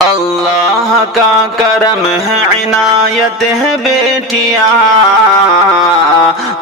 اللہ کا کرم ہے عنایت ہے بیٹیاں،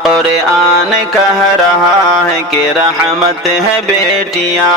قرآن کہہ رہا ہے کہ رحمت ہے بیٹیاں۔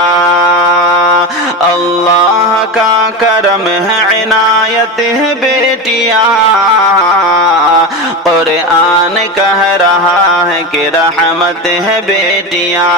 اللہ کا کرم ہے عنایت ہے بیٹیاں، قرآن کہہ رہا ہے کہ رحمت ہے بیٹیاں۔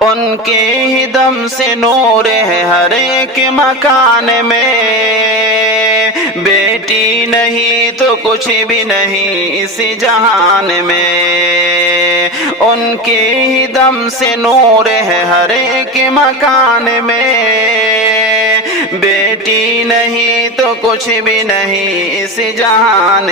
ان کے ہی دم سے نور ہے ہر ایک مکان میں، بیٹی نہیں تو کچھ بھی نہیں اس جہان میں۔ ان کے ہی دم سے نور ہے ہر ایک مکان میں، بیٹی نہیں تو کچھ بھی نہیں اس جہان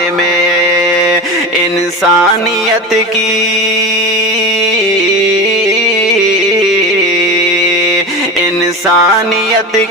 میں۔ انسانیت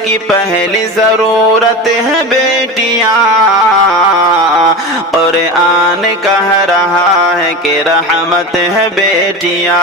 کی پہلی ضرورت ہے بیٹیاں، قرآن کہہ رہا ہے کہ رحمت ہے بیٹیاں۔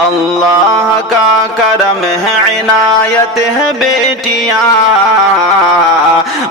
اللہ کا کرم ہے عنایت ہے بیٹیاں،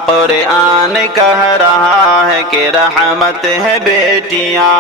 قرآن کہہ رہا ہے کہ رحمت ہے بیٹیاں۔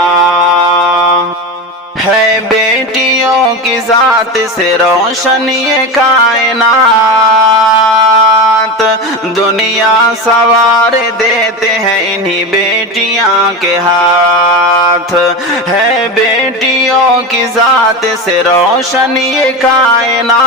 ہے بیٹیوں کی ذات سے روشن یہ کائنات، دنیا سوار دیتے ہیں انہی بیٹیاں کے ہاتھ۔ ہے بیٹیوں کی ذات سے روشن یہ کائنات،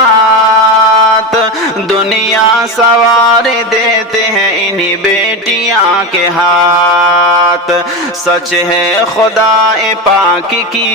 دنیا سوار دیتے ہیں انہی بیٹیاں کے ہاتھ۔ سچ ہے خدا پاک کی،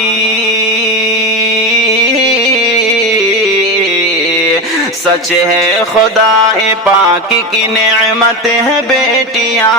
سچ ہے خدا پاک کی نعمت ہے بیٹیاں،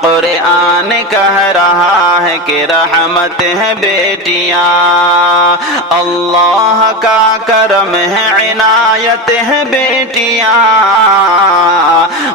قرآن کہہ رہا ہے کہ رحمت ہے بیٹیاں۔ اللہ کا کرم ہے عنایت ہے بیٹیاں،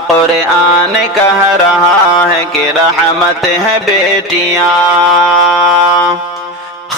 قرآن کہہ رہا ہے کہ رحمت ہے بیٹیاں۔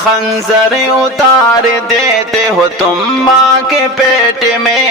خنجر اتار دیتے ہو تم ماں کے پیٹ میں،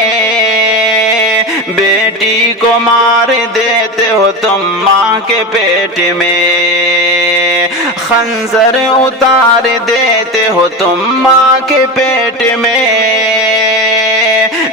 بیٹی کو مار دیتے ہو تم ماں کے پیٹ میں۔ خنجر اتار دیتے ہو تم ماں کے پیٹ میں،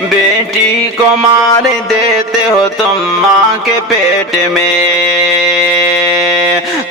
بیٹی کو مار دیتے ہو تم ماں کے پیٹ میں۔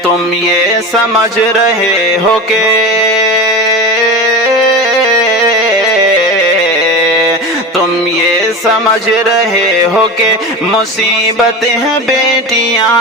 تم یہ سمجھ رہے ہو کہ تم یہ سمجھ رہے ہو کہ مصیبت ہے بیٹیاں،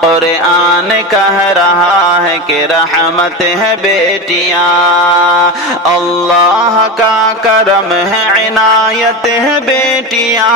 قرآن کہہ رہا ہے کہ رحمت ہے بیٹیاں۔ اللہ کا کرم ہے عنایت ہے بیٹیاں،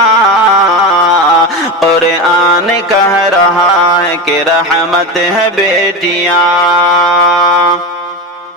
قرآن کہہ رہا ہے کہ رحمت ہے بیٹیاں۔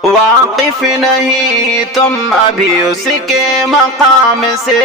واقف نہیں تم ابھی اس کے مقام سے،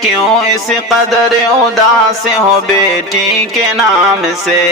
کیوں اس قدر اداس ہو بیٹی کے نام سے۔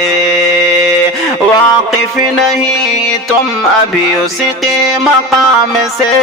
واقف نہیں تم ابھی اس کے مقام سے،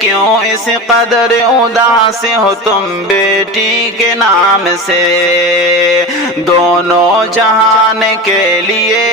کیوں اس قدر اداس ہو تم بیٹی کے نام سے۔ دونوں جہان کے لیے،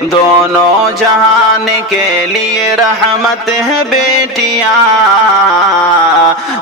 دونوں جہان کے لیے رحمت ہے بیٹیاں،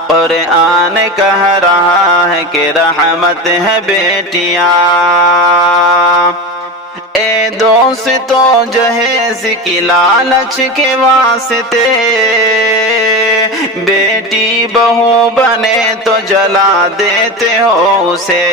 قرآن کہہ رہا ہے کہ رحمت ہے بیٹیاں۔ اے دوستو جہیز کی لالچ کے واسطے، بیٹی بہو بنے تو جلا دیتے ہو اسے۔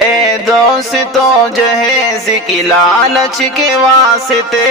اے دوستو جہیز کی لالچ کے واسطے،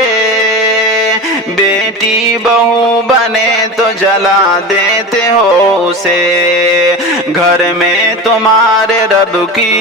بیٹی بہو بنے تو جلا دیتے ہو اسے۔ گھر میں تمہارے رب کی،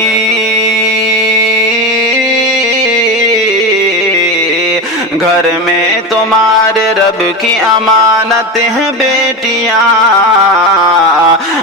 گھر میں تمہارے رب کی امانت ہے بیٹیاں،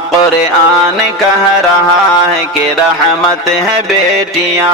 قرآن کہہ رہا ہے کہ رحمت ہے بیٹیاں۔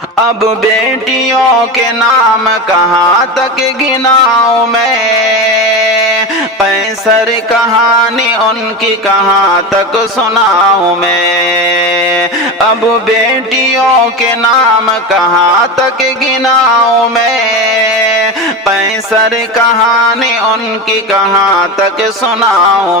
اب بیٹیوں کے نام کہاں تک گناؤں میں، قیصر کہانی ان کی کہاں تک سناؤں میں، اب بیٹیوں کے نام کہاں تک گناؤں میں، قیصر کہانی ان کی کہاں تک سناؤں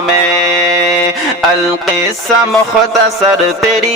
میں، القصہ مختصر تیری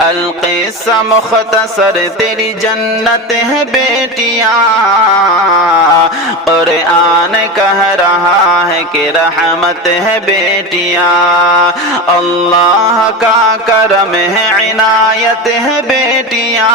القصہ مختصر تیری جنت ہے بیٹیاں، قرآن کہہ رہا ہے کہ رحمت ہے بیٹیاں، اللہ کا کرم ہے عنایت ہے بیٹیاں،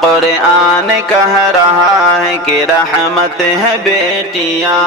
قرآن کہہ رہا ہے کہ رحمت ہے بیٹیاں۔